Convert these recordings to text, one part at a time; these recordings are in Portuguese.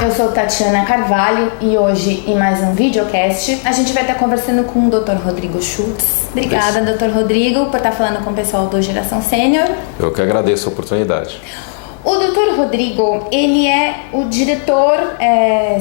eu sou Tatiana Carvalho e hoje, em mais um videocast, a gente vai estar conversando com o Dr. Rodrigo Schultz. Obrigada, Dr. Rodrigo, por estar falando com o pessoal do Geração Sênior. Eu que agradeço a oportunidade. O Dr. Rodrigo, ele é o diretor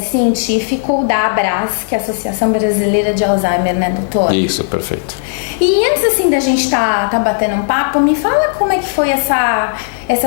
científico da ABRAS, que é a Associação Brasileira de Alzheimer, né, doutor? Isso, perfeito. E antes, assim, da gente tá batendo um papo, me fala como é que foi essa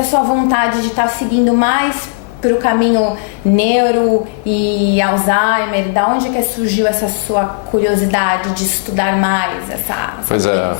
sua vontade de estar seguindo mais para o caminho neuro e Alzheimer, da onde que surgiu essa sua curiosidade de estudar mais essa Pois é,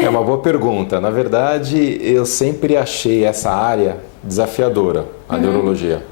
é uma boa pergunta. Na verdade, eu sempre achei essa área desafiadora, a neurologia.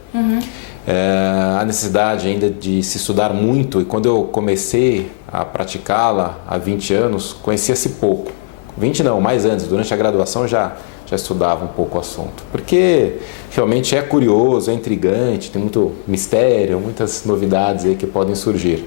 A necessidade ainda de se estudar muito, e quando eu comecei a praticá-la há 20 anos, conhecia-se pouco. 20 não, mais antes, durante a graduação já estudava um pouco o assunto, porque realmente é curioso, é intrigante, tem muito mistério, muitas novidades aí que podem surgir.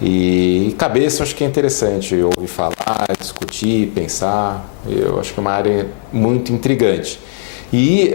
E cabeça, eu acho que é interessante ouvir falar, discutir, pensar. Eu acho que é uma área muito intrigante. E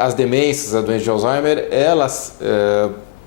as demências, a doença de Alzheimer, elas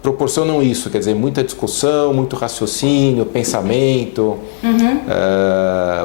proporcionam isso, quer dizer, muita discussão, muito raciocínio, pensamento.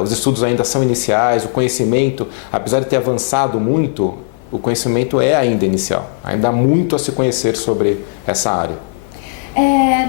Os estudos ainda são iniciais, o conhecimento, apesar de ter avançado muito, o conhecimento é ainda inicial. Ainda há muito a se conhecer sobre essa área.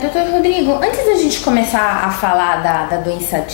Doutor Rodrigo, antes da gente começar a falar da doença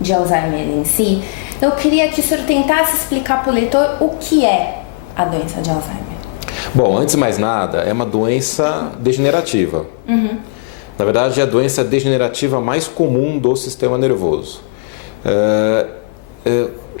de Alzheimer em si, eu queria que o senhor tentasse explicar para o leitor o que é a doença de Alzheimer. Bom, antes de mais nada, é uma doença degenerativa. Na verdade, é a doença degenerativa mais comum do sistema nervoso.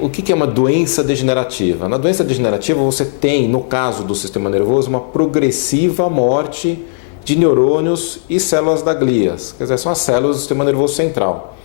O que é uma doença degenerativa? Na doença degenerativa, você tem, no caso do sistema nervoso, uma progressiva morte de neurônios e células da glia, quer dizer, são as células do sistema nervoso central.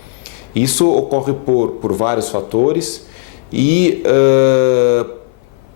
Isso ocorre por vários fatores e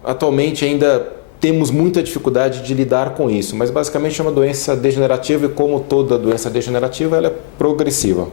atualmente ainda temos muita dificuldade de lidar com isso, mas basicamente é uma doença degenerativa e, como toda doença degenerativa, ela é progressiva,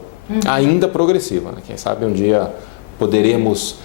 ainda progressiva, né? Quem sabe um dia poderemos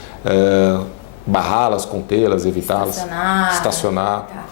barrá-las, contê-las, evitá-las, estacionar. Tá.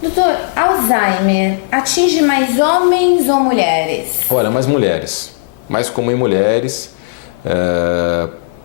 Doutor, Alzheimer atinge mais homens ou mulheres? Olha, mais mulheres, mais comum em mulheres.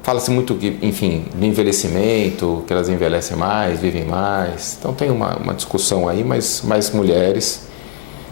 Fala-se muito, enfim, do envelhecimento, que elas envelhecem mais, vivem mais. Então tem uma discussão aí, mas mais mulheres.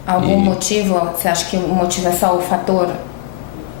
Algum motivo? Você acha que o motivo é só o fator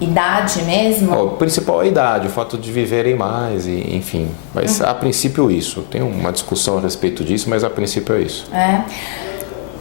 idade mesmo? O principal é a idade, o fato de viverem mais, e, enfim. Mas a princípio isso. Tem uma discussão a respeito disso, mas a princípio é isso.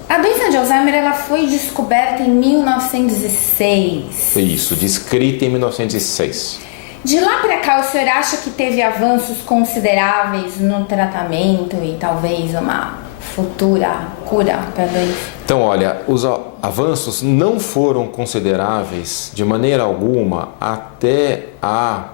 A doença de Alzheimer ela foi descoberta em 1906. Isso, descrita em 1906. De lá para cá, o senhor acha que teve avanços consideráveis no tratamento e talvez uma futura cura para a doença? Então, olha, os avanços não foram consideráveis de maneira alguma até há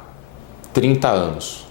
30 anos.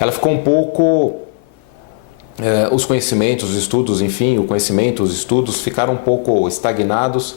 Ela ficou um pouco... os conhecimentos, os estudos, enfim, o conhecimento, os estudos ficaram um pouco estagnados,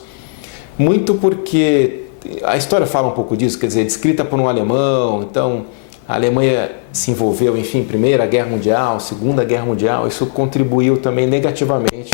muito porque... A história fala um pouco disso, quer dizer, descrita por um alemão. Então, a Alemanha se envolveu, enfim, Primeira Guerra Mundial, Segunda Guerra Mundial, isso contribuiu também negativamente.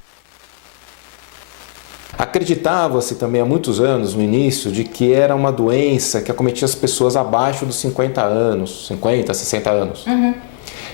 Acreditava-se também há muitos anos, no início, de que era uma doença que acometia as pessoas abaixo dos 50 anos, 50, 60 anos.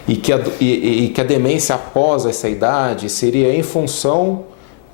E que a demência após essa idade seria em função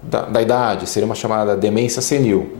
da idade, seria uma chamada demência senil.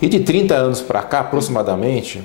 E de 30 anos para cá, aproximadamente,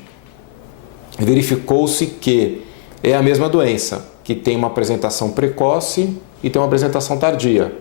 verificou-se que é a mesma doença, que tem uma apresentação precoce e tem uma apresentação tardia.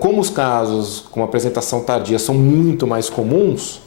Como os casos com apresentação tardia são muito mais comuns,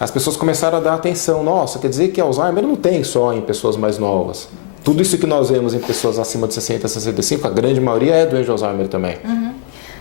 as pessoas começaram a dar atenção. Nossa, quer dizer que Alzheimer não tem só em pessoas mais novas. Tudo isso que nós vemos em pessoas acima de 60, 65, a grande maioria é doença de Alzheimer também.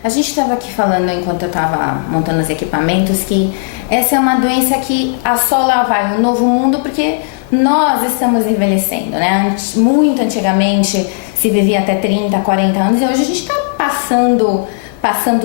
A gente estava aqui falando, enquanto eu estava montando os equipamentos, que essa é uma doença que assola um novo mundo, porque nós estamos envelhecendo, né? Muito antigamente se vivia até 30, 40 anos, e hoje a gente está passando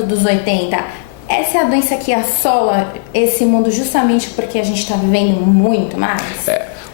dos 80. Essa é a doença que assola esse mundo justamente porque a gente está vivendo muito mais?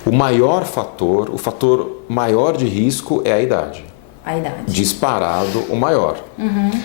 O maior fator, o fator maior de risco é a idade. a idade. Disparado o maior.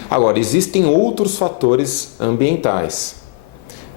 Agora, existem outros fatores ambientais.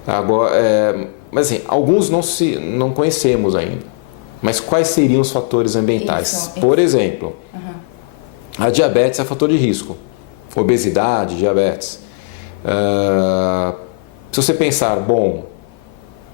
Agora, mas assim, alguns não conhecemos ainda. Mas quais seriam os fatores ambientais? Por exemplo, a diabetes é fator de risco. Obesidade, diabetes. Se você pensar, bom,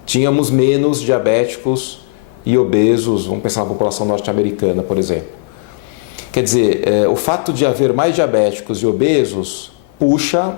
tínhamos menos diabéticos e obesos, vamos pensar na população norte-americana, por exemplo. Quer dizer, o fato de haver mais diabéticos e obesos puxa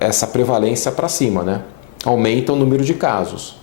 essa prevalência para cima, né? Aumenta o número de casos.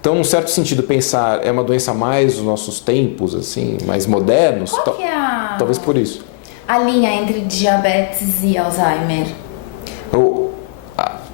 Então, num certo sentido, pensar é uma doença mais dos nossos tempos, assim, mais modernos, Qual que é talvez por isso. A linha entre diabetes e Alzheimer?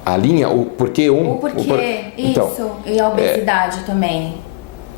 A linha, o porquê um... O porquê, então, isso, e a obesidade também.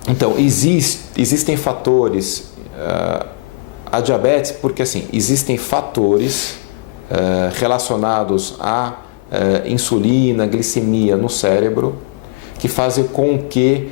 Então, existem fatores... a diabetes, porque assim, existem fatores relacionados à insulina, glicemia no cérebro, que fazem com que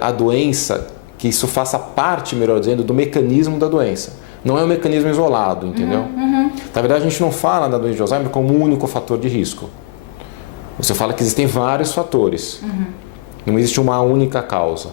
a doença, que isso faça parte, melhor dizendo, do mecanismo da doença. Não é um mecanismo isolado, entendeu? Na verdade, a gente não fala da doença de Alzheimer como um único fator de risco. Você fala que existem vários fatores. Não existe uma única causa.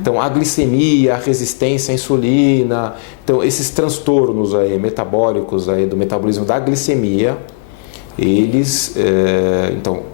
Então, a glicemia, a resistência à insulina, então esses transtornos aí, metabólicos aí, do metabolismo da glicemia, eles, então,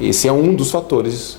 esse é um dos fatores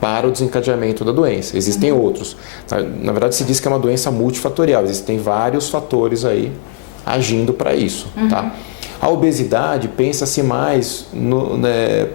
para o desencadeamento da doença. Existem outros. Na verdade, se diz que é uma doença multifatorial. Existem vários fatores aí agindo para isso, tá? A obesidade, pensa-se mais no, né,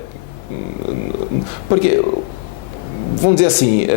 porque, vamos dizer assim,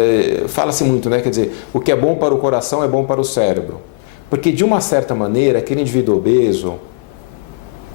fala-se muito, né? Quer dizer, o que é bom para o coração é bom para o cérebro. Porque, de uma certa maneira, aquele indivíduo obeso,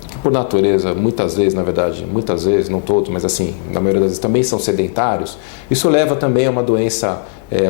que por natureza, muitas vezes, na verdade, muitas vezes, não todos, mas assim, na maioria das vezes, também são sedentários, isso leva também a uma doença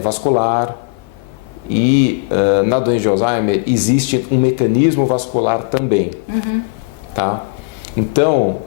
vascular. E na doença de Alzheimer existe um mecanismo vascular também. Tá? Então,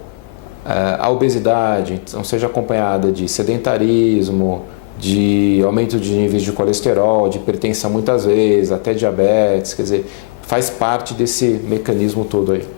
a obesidade, então, seja acompanhada de sedentarismo, de aumento de níveis de colesterol, de hipertensão muitas vezes, até diabetes, quer dizer, faz parte desse mecanismo todo aí.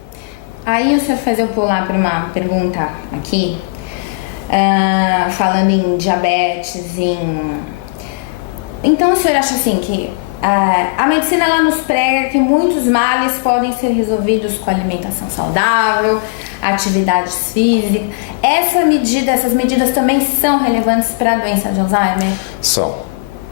Aí o senhor faz eu pular para uma pergunta aqui, falando em diabetes, Então o senhor acha assim que a medicina ela nos prega que muitos males podem ser resolvidos com alimentação saudável, atividades físicas. Essas medidas também são relevantes para a doença de Alzheimer? São,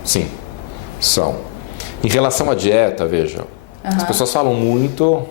sim, são. Em relação à dieta, veja, as pessoas falam muito,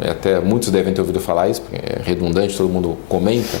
até muitos devem ter ouvido falar isso, porque é redundante, todo mundo comenta,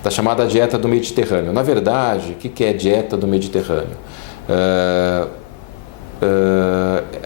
da chamada dieta do Mediterrâneo. Na verdade, o que é a dieta do Mediterrâneo?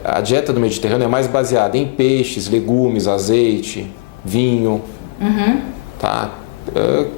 A dieta do Mediterrâneo é mais baseada em peixes, legumes, azeite, vinho, tá?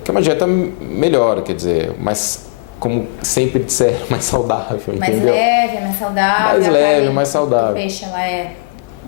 Que é uma dieta melhor, quer dizer, mas como sempre disser, mais saudável, mais entendeu? Leve, mais saudável. Mais leve, mais saudável. O peixe ela é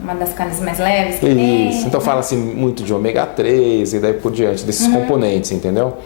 uma das carnes mais leves que Isso, tem. então fala-se muito de ômega 3 e daí por diante, desses componentes, entendeu?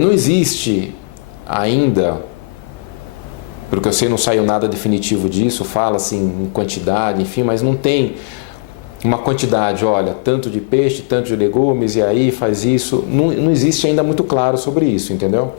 Não existe ainda, porque eu sei, não saiu nada definitivo disso, fala assim em quantidade, enfim, mas não tem uma quantidade, olha, tanto de peixe, tanto de legumes, e aí faz isso. Não existe ainda muito claro sobre isso, entendeu?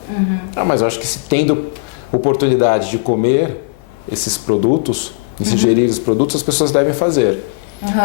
Mas eu acho que se tendo oportunidade de comer esses produtos, de se ingerir esses produtos, as pessoas devem fazer.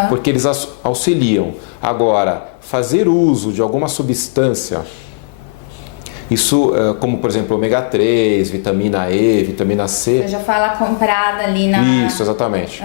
Porque eles auxiliam. Agora, fazer uso de alguma substância, isso, como por exemplo, ômega 3, vitamina E, vitamina C. Você já fala comprada ali na... Isso, exatamente.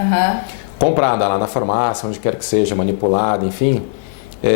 Comprada lá na farmácia, onde quer que seja, manipulada, enfim.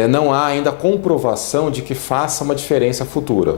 Não há ainda comprovação de que faça uma diferença futura.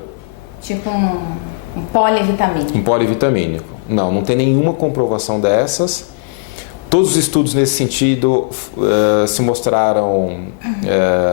Tipo um polivitamínico. Um polivitamínico. Não tem nenhuma comprovação dessas. Todos os estudos nesse sentido se mostraram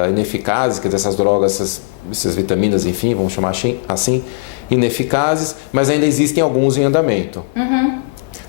ineficazes, quer dizer, essas drogas, essas vitaminas, enfim, vamos chamar assim, ineficazes, mas ainda existem alguns em andamento.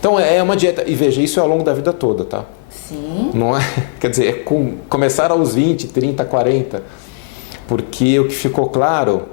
Então é uma dieta, e veja, isso é ao longo da vida toda, tá? Sim. Não é, quer dizer, começar aos 20, 30, 40, porque o que ficou claro,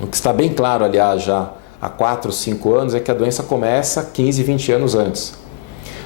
o que está bem claro, aliás, já há 4, 5 anos, é que a doença começa 15, 20 anos antes.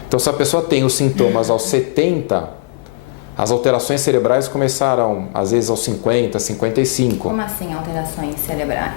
Então, se a pessoa tem os sintomas aos 70, As alterações cerebrais começaram, às vezes, aos 50, 55. Como assim, alterações cerebrais?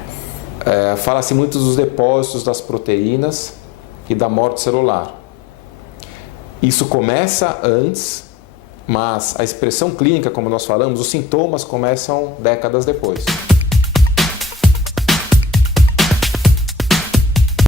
Fala-se muito dos depósitos das proteínas e da morte celular. Isso começa antes, mas a expressão clínica, como nós falamos, os sintomas começam décadas depois.